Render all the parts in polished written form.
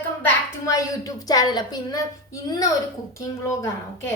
Welcome back to my YouTube channel. അപ്പം ഇന്ന് ഒരു കുക്കിംഗ് വ്ളോഗാണ്. ഓക്കെ,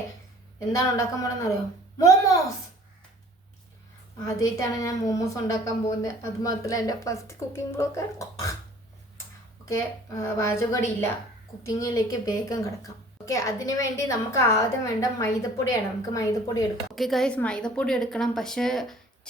എന്താണ് ഉണ്ടാക്കാൻ പോകുന്നത് അറിയോ? മോമോസ്. ആദ്യമായിട്ടാണ് ഞാൻ മോമോസ് ഉണ്ടാക്കാൻ പോകുന്നത്. അത് മാത്രമല്ല എൻ്റെ ഫസ്റ്റ് കുക്കിംഗ് വ്ളോഗാണ്. ഓക്കെ, വാചകടിയില്ല, കുക്കിങ്ങിലേക്ക് വേഗം കിടക്കാം. ഓക്കെ, അതിന് വേണ്ടി നമുക്ക് ആദ്യം വേണ്ട മൈദപ്പൊടിയാണ്. നമുക്ക് മൈദപ്പൊടി എടുക്കാം. ഓക്കെ ഗൈസ്, മൈദപ്പൊടി എടുക്കണം. പക്ഷേ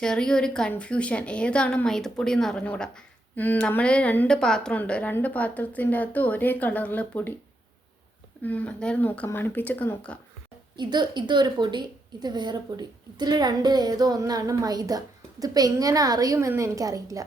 ചെറിയൊരു കൺഫ്യൂഷൻ, ഏതാണ് മൈദപ്പൊടി എന്ന് അറിഞ്ഞുകൂടാ. നമ്മൾ രണ്ട് പാത്രമുണ്ട്, രണ്ട് പാത്രത്തിൻ്റെ അകത്ത് ഒരേ കളറിൽ പൊടി. എന്തായാലും നോക്കാം, മണിപ്പിച്ചൊക്കെ നോക്കാം. ഇതൊരു പൊടി, ഇത് വേറെ പൊടി. ഇതിൽ രണ്ടിൽ ഏതോ ഒന്നാണ് മൈദ. ഇതിപ്പോൾ എങ്ങനെ അറിയുമെന്ന് എനിക്കറിയില്ല.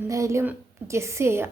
എന്തായാലും ഗസ് ചെയ്യാം.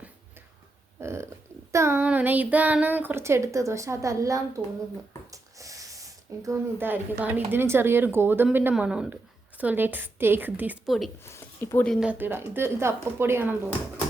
ഇതാണ് കുറച്ച് എടുത്തത്, പക്ഷെ അതല്ലാന്ന് തോന്നുന്നു. എനിക്ക് തോന്നുന്നു ഇതായിരിക്കും, കാരണം ഇതിന് ചെറിയൊരു ഗോതമ്പിൻ്റെ മണമുണ്ട്. സോ ലെറ്റ്സ് ടേക്ക് ദിസ് പൊടി. ഈ പൊടിൻ്റെ അകത്ത് ഇടാം. ഇത് അപ്പപ്പൊടിയാണെന്ന് തോന്നുന്നു.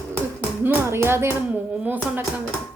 ഒന്നും അറിയാതെയാണ് മോമോസ് ഉണ്ടാക്കാൻ പറ്റും.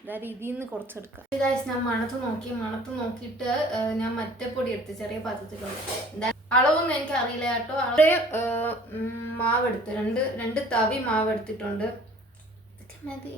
അതായത് ഇതിൽ നിന്ന് കുറച്ചെടുക്കാം. ഗൈസ്, ഞാൻ മണത്ത് നോക്കിയിട്ട് ഞാൻ മറ്റേ പൊടി എടുത്ത് ചെറിയ പാത്രത്തിലുണ്ട്. അളവൊന്നും എനിക്ക് അറിയില്ല കേട്ടോ. അവിടെ മാവെടുത്ത് രണ്ട് തവി മാവെടുത്തിട്ടുണ്ട്. ഇതൊക്കെ മതി.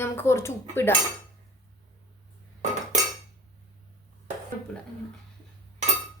നമുക്ക് കുറച്ച് ഉപ്പിടാം.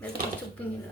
കുറച്ച് ഉപ്പിങ്ങില്ല,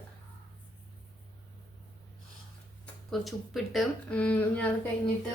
കുറച്ച് ഉപ്പിട്ട് ഇനി അത് കഴിഞ്ഞിട്ട്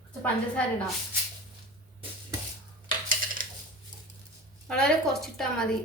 കുറച്ച് പഞ്ചസാര ഇടാം. വളരെ കുറച്ചിട്ടാൽ മതി,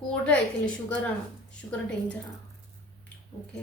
കൂടുതൽ കഴിക്കില്ല. ഷുഗർ ഡേഞ്ചറാണ്. ഓക്കെ,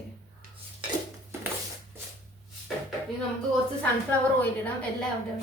ഇനി നമുക്ക് കുറച്ച് സൺഫ്ലവർ ഓയിൽ ഇടാം. എല്ലാവരുടെ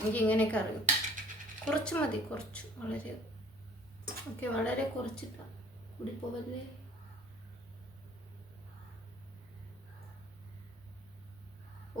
എനിക്ക് ഇങ്ങനെയൊക്കെ അറിയും. കുറച്ച് മതി, കുറച്ച്, വളരെ. ഓക്കെ, വളരെ കുറച്ചിട്ടാം, കൂടിപ്പോവല്ലേ.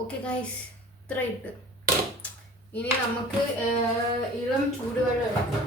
ഓക്കെ ഗൈസ്, ഇത്ര ഇട്ട് ഇനി നമുക്ക് ഇളം ചൂടുവെള്ളം എടുക്കാം.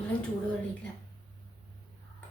ഇളം ചൂടുവെള്ളം ഇല്ല,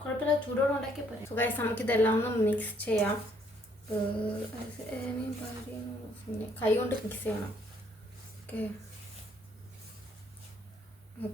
കുഴപ്പമില്ല, ചൂടുവെള്ളം ഉണ്ടാക്കിയാൽ പോരെ. സോ ഗൈസ്, നമുക്കിതെല്ലാം ഒന്ന് മിക്സ് ചെയ്യാം. കൈ കൊണ്ട് മിക്സ് ചെയ്യണം. ഓക്കെ,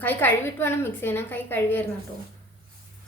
കൈ കഴുകിയിട്ട് വേണം മിക്സ് ചെയ്യാൻ. കൈ കഴുകിയായിരുന്നു കേട്ടോ.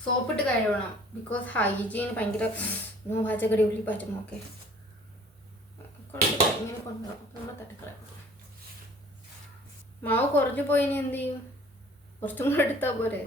സോപ്പിട്ട് കഴുകണം, ബിക്കോസ് ഹൈജീൻ ഭയങ്കര പാചകടി ഉള്ളി പാചകം. ഓക്കെ, കുഴപ്പമില്ല, ഇങ്ങനെ കൊണ്ടുവരാം. അപ്പം നമ്മൾ തട്ടിക്കളയാം. മാവ് കുറഞ്ഞു പോയി, ഇനി എന്ത് ചെയ്യും? കുറച്ചും കൂടെ എടുത്താൽ പോരെ.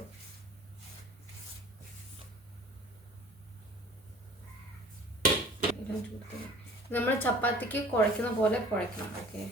നമ്മൾ ചപ്പാത്തിക്ക് കുഴയ്ക്കുന്ന പോലെ കുഴയ്ക്കണം. ഓക്കെ,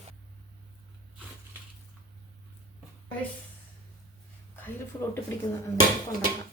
കയ്യിൽ ഫുൾ ഒട്ടി പിടിക്കുന്ന എന്തെങ്കിലും കൊണ്ടാക്കാം.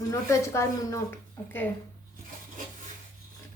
മുന്നോട്ട് വെച്ച് കാൽ മുന്നോട്ട്. ഓക്കെ,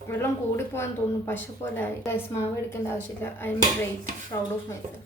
വെള്ളം കൂടിപ്പോയെന്ന് തോന്നുന്നു, പശ പോലെ ആയി. ഗൈസ്, മാവ് എടുക്കേണ്ട ആവശ്യമില്ല. I M great, proud of my self.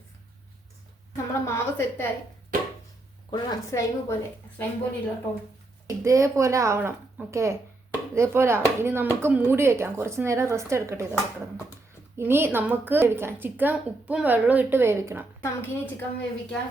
നമ്മുടെ മാവ് സെറ്റായി. കൊള്ളാം, സ്ലൈം പോലെ ഇല്ല കേട്ടോ. ഇതേപോലെ ആവണം. ഓക്കെ, ഇതേപോലെ ആവണം. ഇനി നമുക്ക് മൂടി വയ്ക്കാം, കുറച്ച് നേരം റെസ്റ്റ് എടുക്കട്ടെ. ഇതൊക്കെ കിടന്നു. ഇനി നമുക്ക് വേവിക്കാം. ചിക്കൻ ഉപ്പും വെള്ളവും ഇട്ട് വേവിക്കണം. നമുക്കിനി ചിക്കൻ വേവിക്കാം.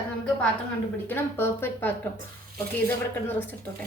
അത് നമുക്ക് പാത്രം കണ്ടുപിടിക്കണം, പെർഫെക്റ്റ് പാത്രം. ഓക്കെ, ഇതവിടെ കിടന്ന് റെസ്റ്റ് എടുത്തോട്ടെ.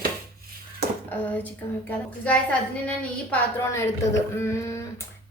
ചിക്കൻ വേവിക്കാതെ. ഓക്കെ ഗൈസ്, അതിന് ഞാൻ ഈ പാത്രമാണ് എടുത്തത്.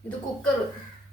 ഇത് കുക്കർ.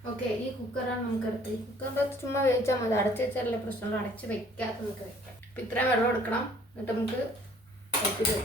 ഓക്കെ, ഈ കുക്കറാണ് നമുക്ക് എടുത്തത്. ഈ കുക്കറിൻ്റെ അകത്ത് ചുമ്മാ വേവിച്ചാൽ മതി. അടച്ച് വെച്ചാലല്ലേ പ്രശ്നമുള്ളൂ. അടച്ച് വെക്കാത്ത നമുക്ക് വെക്കാം. അപ്പം ഇത്രയും വെള്ളം എടുക്കണം. എന്നിട്ട് നമുക്ക്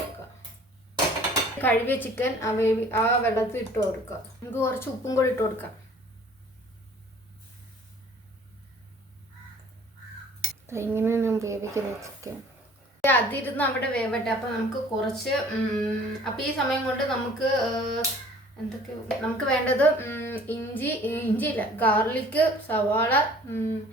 വെക്കാം. കഴുകിയ ചിക്കൻ ആ വെള്ളത്തിൽ ഇട്ട് കൊടുക്കുക. നമുക്ക് കുറച്ച് ഉപ്പും കൂടി ഇട്ട് കൊടുക്കാം. ഇങ്ങനെ ഞാൻ വേവിക്കുന്ന ചിക്കൻ അതിരുന്ന് അവിടെ വേവട്ടെ. അപ്പം നമുക്ക് കുറച്ച് അപ്പം ഈ സമയം കൊണ്ട് നമുക്ക് എന്തൊക്കെ നമുക്ക് വേണ്ടത് ഇഞ്ചിയില്ല, ഗാർലിക്ക്, സവാള,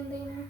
എന്തെങ്കിലും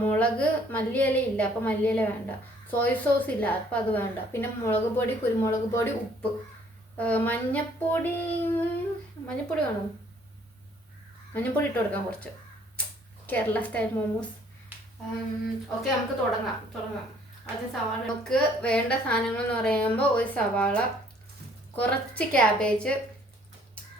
മുളക്, മല്ലിയില ഇല്ല, അപ്പം മല്ലിയില വേണ്ട. സോയ സോസ് ഇല്ല, അപ്പം അത് വേണ്ട. പിന്നെ മുളക് പൊടി, കുരുമുളക് പൊടി, ഉപ്പ്, മഞ്ഞപ്പൊടി വേണം. മഞ്ഞപ്പൊടി ഇട്ട് കൊടുക്കാം കുറച്ച്. കേരള സ്റ്റൈൽ മോമോസ്. ഓക്കെ, നമുക്ക് തുടങ്ങാം. അത് സവാള. നമുക്ക് വേണ്ട സാധനങ്ങൾ എന്ന് പറയുമ്പോൾ ഒരു സവാള, കുറച്ച് ക്യാബേജ്,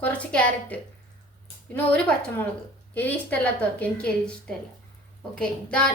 കുറച്ച് ക്യാരറ്റ്, പിന്നെ ഒരു പച്ചമുളക്. എരി ഇഷ്ടമല്ലാത്തവർക്ക്, എനിക്ക് എരി ഇഷ്ടമല്ല. ഓക്കെ,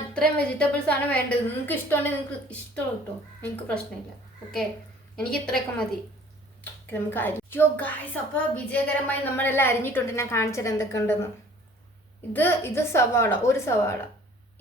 ഇത്രയും വെജിറ്റബിൾസ് ആണ് വേണ്ടത്. നിങ്ങൾക്ക് ഇഷ്ടമുണ്ടെങ്കിൽ നിങ്ങൾക്ക് ഇഷ്ടമുള്ള കിട്ടോ, എനിക്ക് പ്രശ്നമില്ല. ഓക്കെ, എനിക്ക് ഇത്രയൊക്കെ മതി. നമുക്ക് അരിച്ചോ ഗായ്സ്. അപ്പോൾ വിജയകരമായി നമ്മളെല്ലാം അരിഞ്ഞിട്ടുണ്ട്. ഞാൻ കാണിച്ചത് എന്തൊക്കെ ഉണ്ടെന്ന്. ഇത് സവാള, ഒരു സവാള.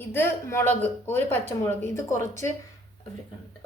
ഇത് മുളക്, ഒരു പച്ചമുളക്. ഇത് കുറച്ച്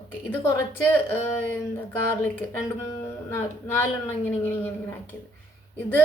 ഓക്കെ, ഇത് കുറച്ച് ഗാർലിക്ക്, നാലെണ്ണം ഇങ്ങനെ ആക്കിയത്. ഇത്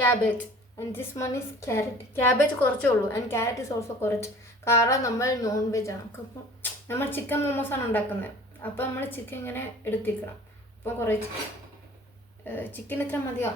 cabbage and this one is carrot. Cabbage കുറച്ചേ ഉള്ളൂ ആൻഡ് ക്യാരറ്റ് ഈസ് ഓൾസോ കുറച്ച്. കാരണം നമ്മൾ നോൺ വെജ് ആണ്. അപ്പം നമ്മൾ ചിക്കൻ മോമോസാണ് ഉണ്ടാക്കുന്നത്. അപ്പോൾ നമ്മൾ ചിക്കൻ ഇങ്ങനെ എടുത്തിക്കണം. അപ്പോൾ കുറേ ചിക്കൻ എത്ര മതിയോ?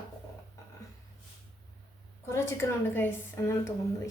കുറേ ചിക്കൻ ഉണ്ട് ഗൈസ് എന്നാണ് തോന്നുന്നത്.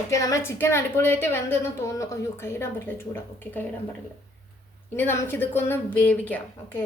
ഓക്കെ, നമ്മൾ ചിക്കൻ അടിപൊളിയായിട്ട് വെന്തെന്ന് തോന്നുന്നു. അയ്യോ, കൈയിടാൻ പറ്റില്ല, ചൂടാ. ഓക്കെ, കൈയിടാൻ പറ്റില്ല. ഇനി നമുക്ക് ഇതൊക്കെ ഒന്ന് വേവിക്കാം. ഓക്കെ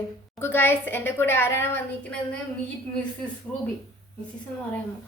ഗൈസ്, എൻ്റെ കൂടെ ആരാണ് വന്നിരിക്കുന്നതെന്ന് മീറ്റ് മിസ്സിസ് റൂബി. മിസ്സിസ് എന്ന് പറയാമോ?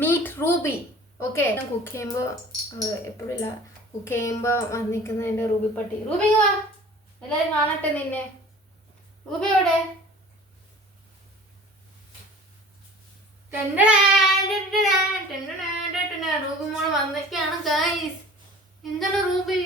Meet Ruby. ഓക്കെ, കുക്ക് ചെയ്യുമ്പോൾ എപ്പോഴും ഇല്ല, കുക്ക് ചെയ്യുമ്പോൾ വന്നിരിക്കുന്നത് എൻ്റെ റൂബി പട്ടി. റൂബി വാ, എല്ലാവരും കാണട്ടെ നിന്നെ. റൂബിയോടെ റൂബി മോൾ വന്നൊക്കെയാണ് ഗൈസ്. എന്താണ് റൂബി?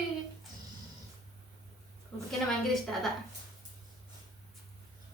റൂബിക്കെന്നെ ഭയങ്കര ഇഷ്ടം, അതാ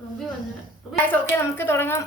റൂബി വന്നു. ഓക്കെ, നമുക്ക് തുടങ്ങാം.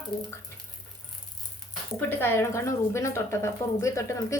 ഉപ്പിട്ട് കയറണം, കാരണം റൂബിനെ തൊട്ടത്. അപ്പോൾ റൂബിയെ തൊട്ട് നമുക്ക്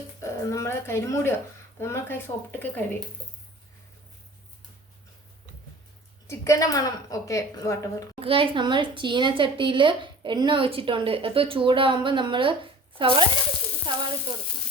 നമ്മളെ കയ്യിൽ മൂടിയോ, അപ്പോൾ നമ്മൾ കൈ സോപ്പിട്ടൊക്കെ കഴിയും. ചിക്കൻ്റെ മണം. Okay, whatever. ഗൈസ്, നമ്മൾ ചീനച്ചട്ടിയിൽ എണ്ണ ഒഴിച്ചിട്ടുണ്ട്. അപ്പോൾ ചൂടാകുമ്പോൾ നമ്മൾ സവാള ഇട്ട് കൊടുക്കും.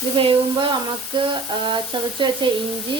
ഇത് വേവുമ്പോൾ നമുക്ക് ചതച്ച് വെച്ച ഇഞ്ചി,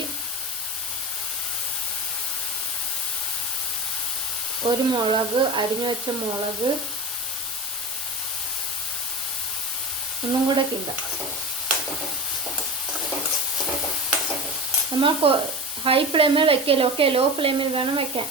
ഒരു മുളക്, അരിഞ്ഞു വെച്ച മുളക്, ഒന്നും കൂടെ കിണ്ടാം. നമ്മൾ ഹൈ ഫ്ലെയിമിൽ വെക്കല്ലോ. ഓക്കെ, ലോ ഫ്ലെയിമിൽ വേണം വെക്കാൻ.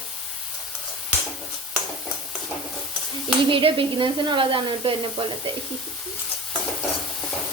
ഈ വീഡിയോ ബിഗിനേഴ്സിനുള്ളതാണ് കേട്ടോ, എന്നെ പോലത്തെ.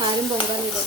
ആരും പൊങ്കാലിട.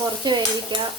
കുറച്ച് വേവിക്കാം.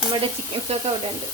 നമ്മുടെ ചിക്കൻ സ്റ്റോക്ക് അവിടെ ഉണ്ട്.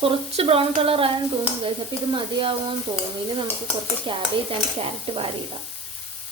കുറച്ച് ബ്രൗൺ കളർ ആയെന്ന് തോന്നുന്നു ഗൈസ്. അപ്പോൾ ഇത് മതിയാവുമെന്ന് തോന്നുന്നു. ഇനി നമുക്ക് കുറച്ച് ക്യാബേജ് ആൻഡ് ക്യാരറ്റ് വാരിയിടാം.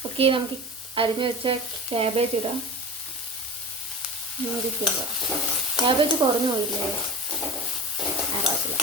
ഓക്കെ, നമുക്ക് അരിഞ്ഞു വെച്ച ക്യാബേജ് ഇടാം. ക്യാബേജ് കുറഞ്ഞു പോയില്ലേ? കുഴപ്പമില്ല.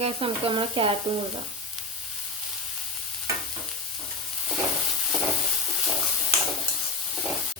ഗൈസ്, നമുക്ക് നമ്മളെ ക്യാരറ്റും കൊടുക്കാം.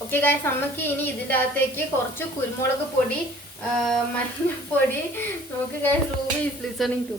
ഓക്കെ ഗൈസ്, നമുക്ക് ഇനി ഇതിൻ്റെ അകത്തേക്ക് കുറച്ച് കുരുമുളക് പൊടി, മഞ്ഞൾപ്പൊടി. നമുക്ക് guys, Ruby is listening to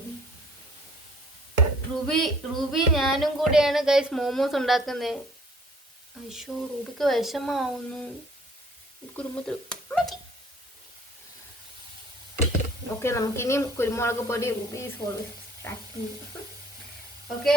Ruby ഞാനും കൂടെയാണ് ഗൈസ് മോമോസ് ഉണ്ടാക്കുന്നത്. അയ്യോ, റൂബിക്ക് വിഷമാവുന്നു കുരുമുളക്. ഓക്കെ, നമുക്കിനി കുരുമുളക് പൊടി. Ruby is always acting. Okay,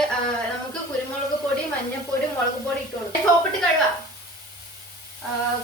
നമുക്ക് കുരുമുളക് പൊടി, മഞ്ഞൾപ്പൊടി, മുളക് പൊടി ഇട്ട് കൊടുക്കാം. സോപ്പിട്ട് കഴുകാം.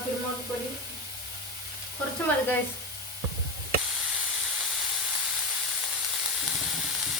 കുരുമുളക് പൊടി കുറച്ച് മതി ഗൈസ്.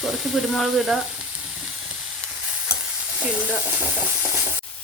കുറച്ച് കുരുമുളക് ഇടാം.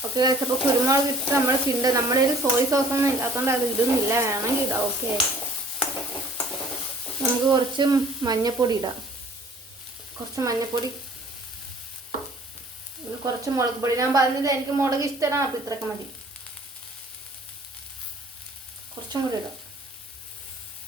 ഓക്കെ ഗൈസ്, അപ്പോൾ കുരുമുളക് ഇട്ട് നമ്മൾ നമ്മുടെ കയ്യിൽ സോയ സോസൊന്നും ഇല്ലാത്തതുകൊണ്ട് അത് ഇടുന്നില്ല, വേണമെങ്കിൽ ഇടാം. ഓക്കെ, നമുക്ക് കുറച്ച് മഞ്ഞൾപ്പൊടി ഇടാം. കുറച്ച് മഞ്ഞൾപ്പൊടി, കുറച്ച് മുളക് പൊടി. ഞാൻ പറഞ്ഞത് എനിക്ക് മുളക് ഇഷ്ടമാണ്, അപ്പോൾ ഇത്രയൊക്കെ മതി. കുറച്ചും കൂടി ഇടാം.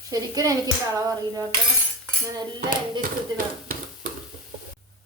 ശരിക്കും എനിക്കിൻ്റെ അളവ് അറിയില്ല കേട്ടോ, ഞാൻ എല്ലാം എൻ്റെ ഇഷ്ടത്തിനാണ്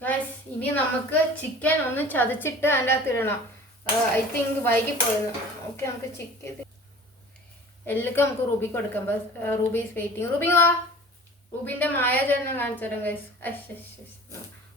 ഗൈസ്. ഇനി നമുക്ക് ചിക്കൻ ഒന്ന് ചതച്ചിട്ട് അതിൻ്റെ അകത്ത് ഇടണം. ഐ തിങ്ക് വൈകിപ്പോയിരുന്നു. ഓക്കെ, നമുക്ക് ചിക്കൻ എല്ലൊക്കെ നമുക്ക് റൂബിക്ക് കൊടുക്കാം. Ruby is waiting. റൂബി വാ. റൂബിൻ്റെ മായാജാലം കാണിച്ചു തരാം ഗൈസ്.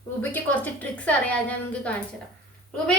റൂബിക്ക് കുറച്ച് ട്രിക്സ് അറിയാം, ഞാൻ നിങ്ങൾക്ക് കാണിച്ചു തരാം. റൂബി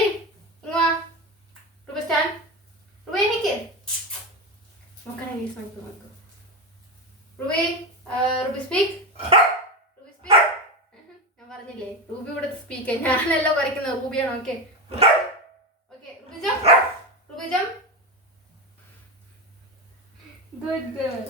ഇങ്ങ് വാ. Ruby stand. റൂബി എനിക്ക് നോക്കണേ ഗൈസ്, നോക്കൂ. Ruby speak. Ruby speak. ഞാൻ പറഞ്ഞില്ലേ റൂബി ഇവിടെ സ്പീക്ക്. ഞാനല്ല കുറയ്ക്കുന്നത്, റൂബിയാണ്. Okay okay, Ruby jump. Ruby jump. Good girl.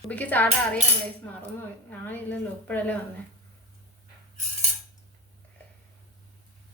റൂബിക്ക് ചാടാൻ അറിയാം ഗൈസ്, മറന്നു പോയി. ഞാനില്ലല്ലോ, ഇപ്പോഴല്ലേ വന്നേ.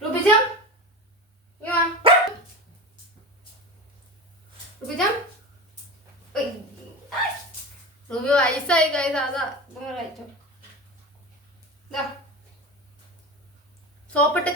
Ruby jump. Ruby jump. Ruby വയസ്സായി ഗൈസ്, അതാ സോപ്പിട്ട്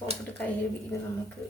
സോപ്പിട്ട് കൈ കഴുകി നമുക്ക്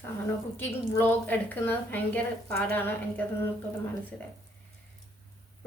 സാധനം കുക്കിംഗ് വ്ളോഗ് എടുക്കുന്നത് ഭയങ്കര പാടാണ്. എനിക്കത് നിന്നത്തോടെ മനസ്സിലായി.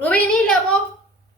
റുബി ഇനിയില്ല പോ,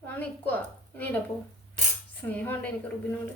വന്ന് നിൽക്കുക. ഇനിയില്ല പോ. സ്നേഹമുണ്ട് എനിക്ക് റുബിനോട്.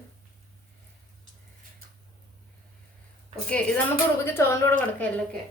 ഓക്കെ, ഇത് നമുക്ക് റുബിക്ക് ചോറിൻ്റെ കൂടെ കൊടുക്കാം എല്ലൊക്കെ.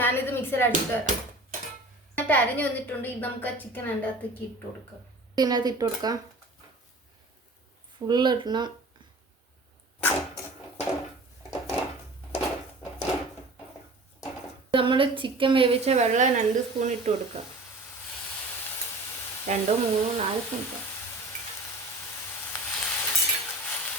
ഞാനിത് മിക്സിയിൽ അടിച്ചിട്ട് വരാം. എന്നിട്ട് അരിഞ്ഞ് വന്നിട്ടുണ്ട്. ഇത് നമുക്ക് ആ ചിക്കൻ അതിൻ്റെ അകത്തേക്ക് ഇട്ട് കൊടുക്കാം. ഇതിനകത്ത് ഇട്ട് കൊടുക്കാം. ഫുള്ള് ഇടണം. നമ്മൾ ചിക്കൻ വേവിച്ച വെള്ളം 2 സ്പൂൺ ഇട്ട് കൊടുക്കാം. 2, 3, 4 സ്പൂൺ ഇട്ടാം.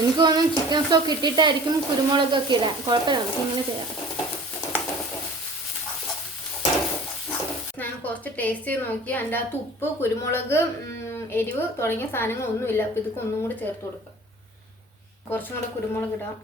എനിക്ക് തോന്നുന്നു ചിക്കൻ സ്റ്റോക്ക് ഇട്ടിട്ടായിരിക്കും കുരുമുളകൊക്കെ ഇടാൻ. കുഴപ്പമില്ല, നമുക്ക് ഇങ്ങനെ ചെയ്യാം. ഞാൻ കുറച്ച് ടേസ്റ്റ് ചെയ്ത് നോക്കി. അതിൻ്റെ അകത്ത് ഉപ്പ്, കുരുമുളക്, എരിവ് തുടങ്ങിയ സാധനങ്ങളൊന്നുമില്ല. അപ്പോൾ ഇതൊക്കെ ഒന്നും കൂടി ചേർത്ത് കൊടുക്കാം. കുറച്ചും കൂടെ കുരുമുളക് ഇടാം.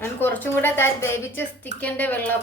ഞാൻ കുറച്ചും കൂടെ വേവിച്ച് ചിക്കൻ്റെ വെള്ളം,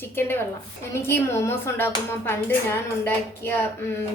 ചിക്കൻ്റെ വെള്ളം. എനിക്ക് ഈ മോമോസ് ഉണ്ടാക്കുമ്പോൾ പണ്ട് ഞാൻ ഉണ്ടാക്കിയ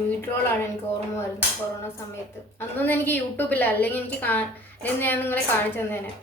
മീറ്റ് റോളാണ് എനിക്ക് ഓർമ്മ വരുന്നത്. കൊറോണ സമയത്ത് അന്നൊന്നും എനിക്ക് യൂട്യൂബില്ല, അല്ലെങ്കിൽ എനിക്ക് ഞാൻ നിങ്ങളെ കാണിച്ചു തന്നേനെ.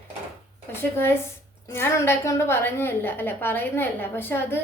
പക്ഷെ ഗൈസ്, ഞാൻ ഉണ്ടാക്കിയോണ്ട് പറയുന്നതല്ല, പക്ഷെ അത്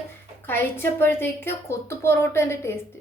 കഴിച്ചപ്പോഴത്തേക്ക് കൊത്തു പൊറോട്ടേൻ്റെ ടേസ്റ്റ്.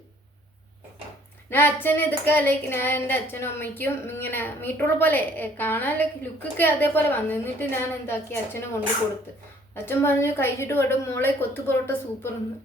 ഞാൻ അച്ഛന് ഇതൊക്കെ ഞാൻ എൻ്റെ അച്ഛനും അമ്മയ്ക്കും ഇങ്ങനെ മീറ്റ് റോൾ പോലെ കാണാൻ ലുക്കൊക്കെ അതേപോലെ വന്നു. എന്നിട്ട് ഞാൻ എന്താക്കി അച്ഛനെ കൊണ്ട് കൊടുത്ത്. അച്ഛൻ പറഞ്ഞു കഴിച്ചിട്ട് പോയിട്ട് മോളെ കൊത്തു പൊറോട്ട സൂപ്പർ എന്ന്.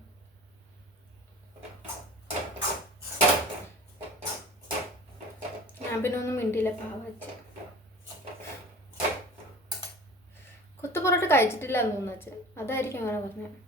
ഞാൻ പിന്നെ ഒന്നും മിണ്ടിയില്ല, പാവച്ച. കൊത്തു പൊറോട്ട കഴിച്ചിട്ടില്ല എന്ന് തോന്നുന്നു അച്ഛൻ, അതായിരിക്കും അങ്ങനെ പറഞ്ഞത്.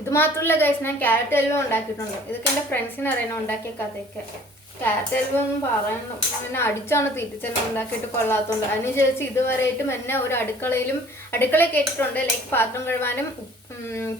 ഇത് മാത്രമല്ല ഗൈസ്, ഞാൻ ക്യാരറ്റ് ഹൽവ ഉണ്ടാക്കിയിട്ടുണ്ട്. ഇതൊക്കെ എൻ്റെ ഫ്രണ്ട്സിന് അറിയണം ഉണ്ടാക്കിയ കഥയൊക്കെ. ക്യാരറ്റ് ഹൽവ ഒന്നും പറയണം, എന്നെ അടിച്ചാണ് തീറ്റിച്ചെന്നെ ഉണ്ടാക്കിയിട്ട് കൊള്ളാത്തതുകൊണ്ട്. അതിനുശേഷം ഇതുവരെയായിട്ടും എന്നെ ഒരു അടുക്കളയിൽ കേട്ടിട്ടുണ്ട്. ലൈക്ക് പാത്രം കഴുകാനും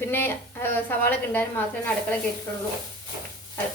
പിന്നെ സവാള കിണ്ടാനും മാത്രമേ അടുക്കള കേട്ടിട്ടുള്ളൂ.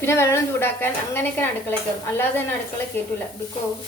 പിന്നെ വെള്ളം ചൂടാക്കാൻ അങ്ങനെയൊക്കെ അടുക്കളയിൽ കയറും, അല്ലാതെ തന്നെ അടുക്കള കേട്ടില്ല. ബിക്കോസ്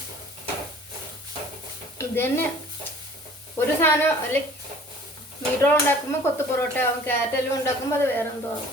ഇത് തന്നെ ഒരു സാധനം ലൈക്ക് മീറ്റ് റോൾ ഉണ്ടാക്കുമ്പോൾ കൊത്തു പൊറോട്ട ആവും, ക്യാരറ്റ് ഹൽവ ഉണ്ടാക്കുമ്പോൾ അത് വേറെ എന്തോ ആവും.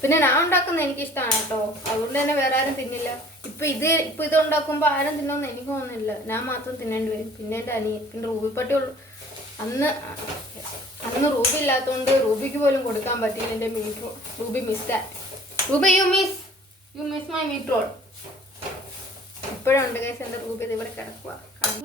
പിന്നെ ഞാൻ ഉണ്ടാക്കുന്നത് എനിക്കിഷ്ടമാണ് കേട്ടോ, അതുകൊണ്ട് തന്നെ വേറെ ആരും തിന്നില്ല. ഇപ്പം ഇത് ഉണ്ടാക്കുമ്പോൾ ആരും തിന്നോന്ന് എനിക്ക് തോന്നുന്നില്ല, ഞാൻ മാത്രം തിന്നേണ്ടി വരും. പിന്നെ എൻ്റെ അനിയൻ, പിന്നെ റൂബിപ്പട്ടി ഉള്ളു. അന്ന് റൂബി ഇല്ലാത്തതുകൊണ്ട് റൂബിക്ക് പോലും കൊടുക്കാൻ പറ്റിയില്ല എൻ്റെ meat roll. Ruby miss that. Ruby you miss my meat roll. ഇപ്പോഴുണ്ട് കേസ് എൻ്റെ റൂബി ഇവിടെ കിടക്കുക.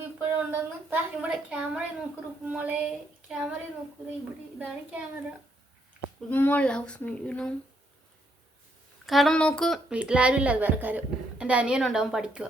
ഇപ്പോഴും ഉണ്ടെന്ന് ഇവിടെ ക്യാമറ നോക്കൂ റുബിമോളെ, ക്യാമറയിൽ നോക്കൂ. ഇവിടെ ഇതാണ് ക്യാമറ. റുബിമോൾ ലവ്സ് മീ യു നോ. കാരണം നോക്കൂ, വീട്ടിലാരും ഇല്ല, അത് വേറെ കാര്യം. എൻ്റെ അനിയനുണ്ടാവും പഠിക്കുക.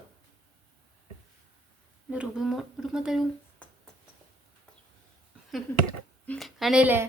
റുബിമോൾ തരൂ. കണ്ടില്ലേ,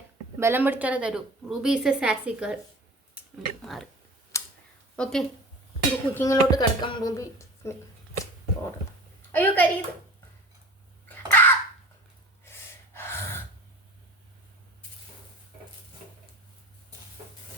ബലം പിടിച്ചാലേ തരൂ. Ruby is a sassy girl. മാറി. ഓക്കെ, ഇത് കുക്കിങ്ങിലോട്ട് കിടക്കാം. Ruby order. അയ്യോ കരിയത്.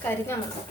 കരിക്കാൻ മതി.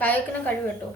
കായക്കിനെ കഴിവ് കേട്ടോ.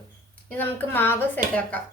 ഇനി നമുക്ക് മാവ് സെറ്റാക്കാം.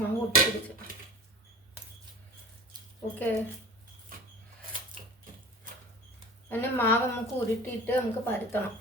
മാവ് ഒട്ടിപ്പിടിച്ചു. ഓക്കെ, അതിന് മാവ് നമുക്ക് ഉരുട്ടിയിട്ട് നമുക്ക് പരത്തണം.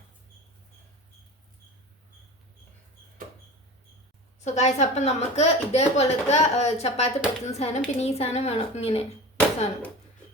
സോ ഗായ്സ്, അപ്പം നമുക്ക് ഇതേപോലത്തെ ചപ്പാത്തി പറ്റുന്ന സാധനം, പിന്നെ ഈ സാധനം വേണം. ഇങ്ങനെ ഈ സാധനം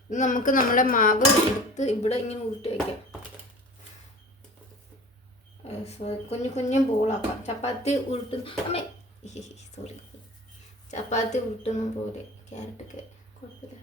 ഇത് നമുക്ക് നമ്മുടെ മാവ് എടുത്ത് ഇവിടെ ഇങ്ങനെ ഉരുട്ടി വയ്ക്കാം. കുഞ്ഞു കുഞ്ഞു ബോളാക്കാം. ചപ്പാത്തി ഉരുട്ടുന്ന സോറി, ചപ്പാത്തി ഉരുട്ടുന്ന പോലെ. ക്യാരറ്റൊക്കെ കുഴപ്പമില്ല,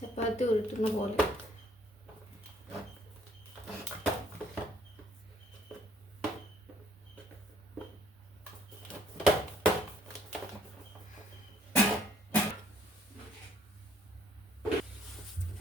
ചപ്പാത്തി ഉരുട്ടുന്ന പോലെ.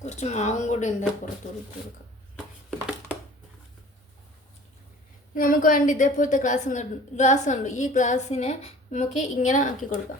കുറച്ച് മാവും കൂടെ ഉണ്ട്, പുറത്ത് ഒഴിച്ച് കൊടുക്കാം. നമുക്ക് വേണ്ടി ഇതേപോലത്തെ ഗ്ലാസ് ഉണ്ട്. ഈ ഗ്ലാസ്സിനെ നമുക്ക് ഇങ്ങനെ ആക്കി കൊടുക്കാം.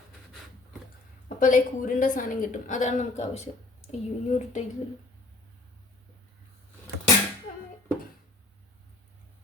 അപ്പോൾ ലൈക്ക് ഊരിൻ്റെ സാധനം കിട്ടും. അതാണ് നമുക്ക് ആവശ്യം. അയ്യോ, ഇനി ഉരുട്ടില്ല.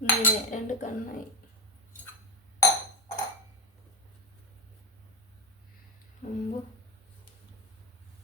ഇങ്ങനെ 2 കണ്ണായി.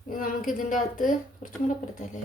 ഇനി നമുക്ക് ഇതിൻ്റെ അകത്ത് കുറച്ചും കൂടെ പെടുത്തല്ലേ.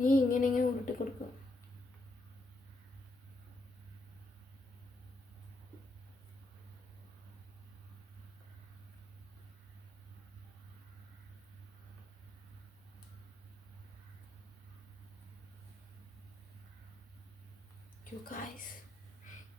നീ ഇങ്ങനെ ഉരുട്ടി കൊടുക്കും.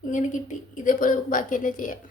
ഇങ്ങനെ കിട്ടി. ഇതേപോലെ ബാക്കിയെല്ലാം ചെയ്യാം.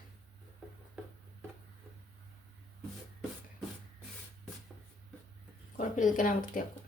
കുഴപ്പമില്ല, ഇതൊക്കെ ഞാൻ വൃത്തിയാക്കും.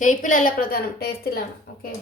ഷേപ്പിലല്ല പ്രധാനം, ടേസ്റ്റിലാണ്. ഓക്കെ,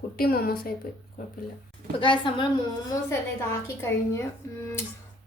കുട്ടി മോമോസ് ആയിപ്പോയി, കുഴപ്പമില്ല. അപ്പോൾ ഗായ്സ് നമ്മൾ മോമോസ് എല്ലാം ഇതാക്കി കഴിഞ്ഞ്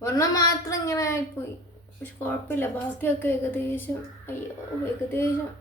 ഒരെണ്ണം മാത്രം ഇങ്ങനെ ആയിപ്പോയി, പക്ഷെ കുഴപ്പമില്ല. ബാക്കിയൊക്കെ ഏകദേശം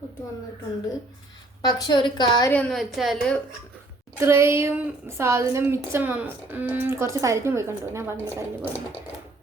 ഒത്തു വന്നിട്ടുണ്ട്. പക്ഷെ ഒരു കാര്യം എന്ന് വെച്ചാൽ ഇത്രയും സാധനം മിച്ചം വന്നു. കുറച്ച് കരിഞ്ഞു പോയി, കണ്ടു ഞാൻ പറഞ്ഞ കരിഞ്ഞു പോയി.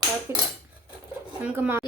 കുഴപ്പമില്ല,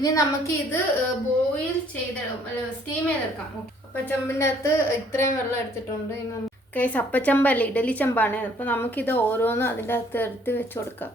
ഇനി നമുക്ക് ഇത് ബോയിൽ ചെയ്തിടും, സ്റ്റീം ചെയ്തെടുക്കാം. അപ്പച്ചമ്പിൻ്റെ അകത്ത് ഇത്രയും വെള്ളം എടുത്തിട്ടുണ്ട്. ഇനി ഗൈസ് അപ്പച്ചമ്പല്ല, ഇഡലി ചെമ്പാണ്. അപ്പോൾ നമുക്കിത് ഓരോന്ന് അതിൻ്റെ അകത്ത് എടുത്ത് വെച്ച് കൊടുക്കാം.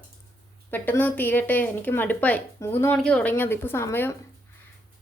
പെട്ടെന്ന് തീരട്ടെ, എനിക്ക് മടുപ്പായി. 3 മണിക്ക് തുടങ്ങിയത്, ഇപ്പോൾ സമയം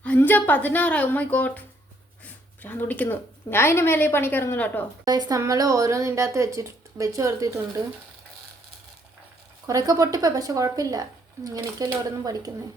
5:16. മൈ ഗോഡ്, ഞാൻ തുടിക്കുന്നു. ഞാൻ ഇതിൻ്റെ മേലെ പണിക്ക് ഇറങ്ങില്ല കേട്ടോ. ഗൈസ് നമ്മൾ ഓരോന്നിൻ്റെ അകത്ത് വെച്ച് കൊടുത്തിട്ടുണ്ട്. കുറേയൊക്കെ പൊട്ടിപ്പോയി, പക്ഷെ കുഴപ്പമില്ല. ഇങ്ങനെയൊക്കെയല്ലേ ഓരോന്നും പഠിക്കുന്നത്.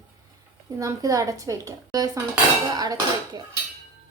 ഇത് നമുക്കിത് അടച്ച് വയ്ക്കാം. ഗൈസ് നമുക്കിത് അടച്ച് വയ്ക്കാം.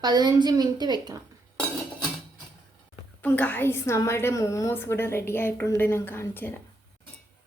15 മിനിറ്റ് വെക്കണം. അപ്പം ഗായ്സ് നമ്മളുടെ മോമോസ് ഇവിടെ റെഡി ആയിട്ടുണ്ട്. ഞാൻ കാണിച്ചു തരാം.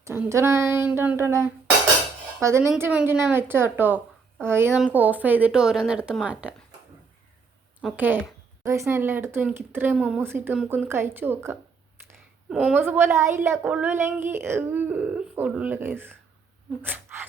15 മിനിറ്റ് ഞാൻ വെച്ചോ കേട്ടോ. ഇത് നമുക്ക് ഓഫ് ചെയ്തിട്ട് ഓരോന്നെടുത്ത് മാറ്റാം. ഓക്കെ ഗായ്സ്, ഞാൻ എല്ലാം എടുത്തു. എനിക്ക് ഇത്രയും മോമോസ് ഇട്ട് നമുക്കൊന്ന് കഴിച്ചു നോക്കാം. മോമോസ് പോലെ ആയില്ല, കൊള്ളൂല ഗായ്സ്.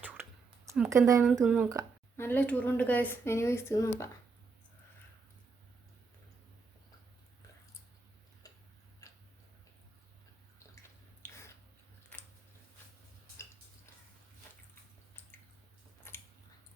ചൂട്, നമുക്ക് എന്തായാലും തിന്ന് നോക്കാം. നല്ല ചൂടുണ്ട് ഗായ്സ്. എനിവേസ് തിന്ന് നോക്കാം.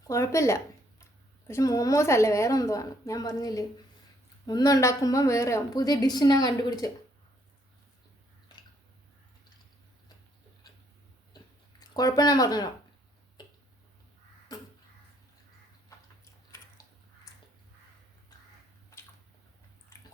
കുഴപ്പമില്ല, പക്ഷെ മോമോസ് അല്ല, വേറെ എന്തോ ആണ്. ഞാൻ പറഞ്ഞില്ലേ, ഒന്നുണ്ടാക്കുമ്പോൾ വേറെ ആവും. പുതിയ ഡിഷ് ഞാൻ കണ്ടുപിടിച്ച്. കുഴപ്പമില്ല, ഞാൻ പറഞ്ഞല്ലോ.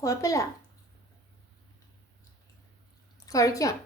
കുഴപ്പമില്ല, കഴിക്കാം.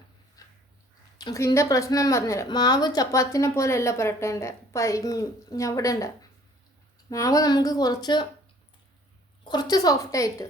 ഇതിൻ്റെ പ്രശ്നം പറഞ്ഞുതരാം. മാവ് ചപ്പാത്തിനെ പോലെയല്ല പുരട്ടേണ്ട, ഞവിടേണ്ട. മാവ് നമുക്ക് കുറച്ച് സോഫ്റ്റായിട്ട്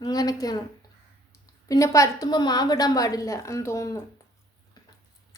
അങ്ങനെയൊക്കെയാണ്. പിന്നെ പരത്തുമ്പോൾ മാവ് ഇടാൻ പാടില്ല എന്ന് തോന്നുന്നു.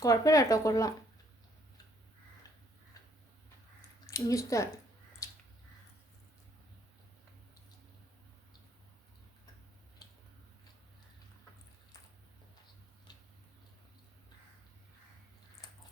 കുഴപ്പമില്ല കേട്ടോ, കൊള്ളാം, എനിക്കിഷ്ടമായി.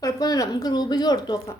കുഴപ്പമൊന്നുമില്ല. നമുക്ക് റൂബിക്ക് കൊടുത്തു നോക്കാം.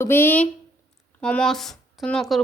റൂബി മോമോസ് തിന്ന് നോക്കാം.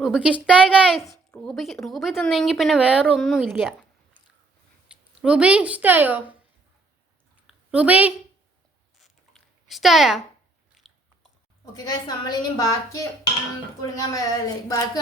റൂബിക്ക് ഇഷ്ടമായി ഗൈസ്. റൂബി തിന്നെങ്കിൽ പിന്നെ വേറെ ഒന്നും ഇല്ല. റൂബി ഇഷ്ടമായോ? റൂബി ഇഷ്ടമായോ? ഓക്കെ ഗൈസ്, നമ്മളിനി ബാക്കി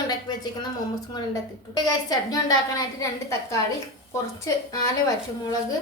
ഉണ്ടാക്കി വെച്ചിരിക്കുന്ന മോമോസും കൂടെ ഉണ്ടാക്കിയിട്ടു. ഓക്കെ ഗൈസ്, ചട്നി ഉണ്ടാക്കാനായിട്ട് 2 തക്കാളി, കുറച്ച് 4 പച്ചമുളക്,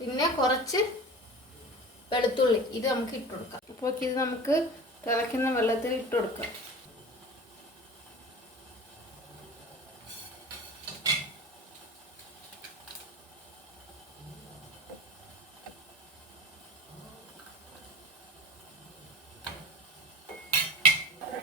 പിന്നെ കുറച്ച് വെളുത്തുള്ളി, ഇത് നമുക്ക് ഇട്ട് കൊടുക്കാം. അപ്പോൾ ഇത് നമുക്ക് തിളയ്ക്കുന്ന വെള്ളത്തിൽ ഇട്ട് കൊടുക്കാം.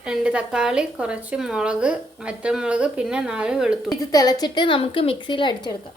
രണ്ട് തക്കാളി, കുറച്ച് മുളക്, വറ്റൽമുളക്, പിന്നെ 4 വെളുത്തുള്ളി. ഇത് തിളച്ചിട്ട് നമുക്ക് മിക്സിയിൽ അടിച്ചെടുക്കാം.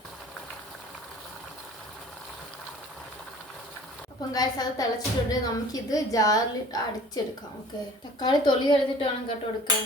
അപ്പം ഗൈസ് അത് തിളച്ചിട്ടുണ്ട്. നമുക്കിത് ജാറിൽ അടിച്ചെടുക്കാം. ഓക്കെ, തക്കാളി തൊലി എടുത്തിട്ട് വേണം കേട്ടോ എടുക്കാൻ.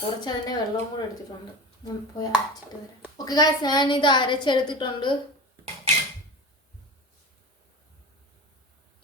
കുറച്ച് അതിൻ്റെ വെള്ളവും കൂടെ എടുത്തിട്ടുണ്ട്. ഞാൻ പോയി അരച്ചിട്ട് വരാം. ഓക്കെ ഗൈസ്, ഞാനിത് അരച്ചെടുത്തിട്ടുണ്ട്.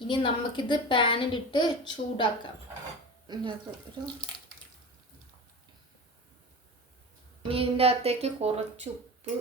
ഇനി നമുക്കിത് പാനിലിട്ട് ചൂടാക്കാം. ഇതിൻ്റെ അകത്തേക്ക് കുറച്ച് ഉപ്പ്.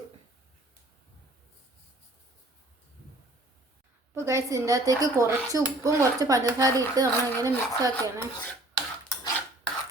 അപ്പോൾ ഗൈസ്, ഇതിൻ്റെ അകത്തേക്ക് കുറച്ച് ഉപ്പും കുറച്ച് പഞ്ചസാര ഇട്ട് നമ്മളിങ്ങനെ മിക്സ് ആക്കിയാണ്.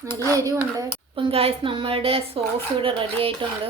നല്ല എരിവുണ്ട്. അപ്പം ഗൈസ്, നമ്മളുടെ സോസ് ഇവിടെ റെഡി ആയിട്ടുണ്ട്.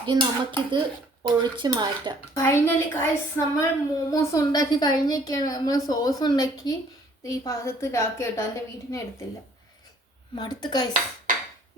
ഇനി നമുക്കിത് ഒഴിച്ച് മാറ്റാം. ഫൈനലി ഗൈസ്, നമ്മൾ മോമോസ് ഉണ്ടാക്കി കഴിഞ്ഞൊക്കെയാണ്. നമ്മൾ സോസ് ഉണ്ടാക്കി ഈ പാത്രത്തിലാക്കി കേട്ടോ. എൻ്റെ വീട്ടിനെ എടുത്തില്ല. മടുത്ത് ഗൈസ്.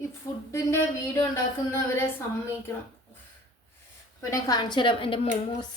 ഈ ഫുഡിൻ്റെ വീഡിയോ ഉണ്ടാക്കുന്നവരെ സമ്മതിക്കണം. അപ്പോൾ ഞാൻ കാണിച്ചു തരാം എൻ്റെ മോമോസ്.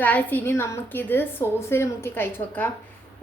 ഗായ്സ്, ഇനി നമുക്കിത് സോസിൽ മുക്കി കഴിച്ചു വെക്കാം.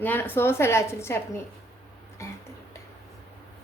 ഞാൻ സോസ് അല്ല, ആക്ച്വലി ചട്നി.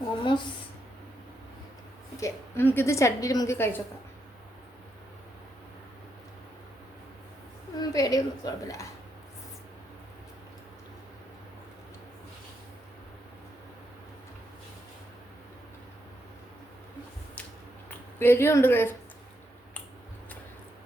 മോമോസ് ഓക്കെ, നമുക്കിത് ചട്നിയിൽ മുക്കി കഴിച്ചു വെക്കാം. പേടിയൊന്നും കുഴപ്പമില്ല. എരിയുണ്ട് ഗൈസ്.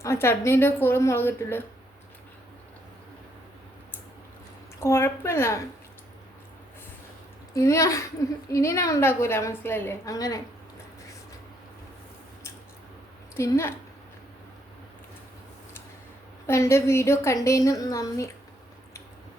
ആ ചട്നീൻ്റെ കൂടെ മുളക് ഇട്ടില്ലേ, കുഴപ്പമില്ല. ഇനി ഞാൻ ഉണ്ടാക്കൂല, മനസ്സിലല്ലേ? അങ്ങനെ പിന്നെ എൻ്റെ വീഡിയോ കണ്ടതിന് നന്ദി.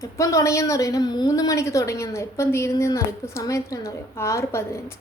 എപ്പം തുടങ്ങിയെന്നറിയാം, ഞാൻ 3 മണിക്ക് തുടങ്ങിയെന്ന്. എപ്പം തീരുന്നതെന്നറിയാം. ഇപ്പോൾ സമയത്തിനെന്നറിയാം 6:15.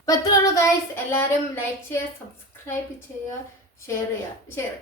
അപ്പോൾ എത്ര ഉള്ളൂ ഗൈസ്. എല്ലാവരും ലൈക്ക് ചെയ്യുക, സബ്സ്ക്രൈബ് ചെയ്യുക, ഷെയർ ചെയ്യുക. ഷെയർ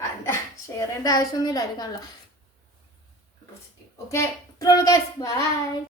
ചെയ്യേണ്ട ആവശ്യമൊന്നുമില്ല, ആർക്കാണല്ലോ. ഓക്കെ, ഇത്ര ഉള്ളൂ ഗൈസ്. ബൈ.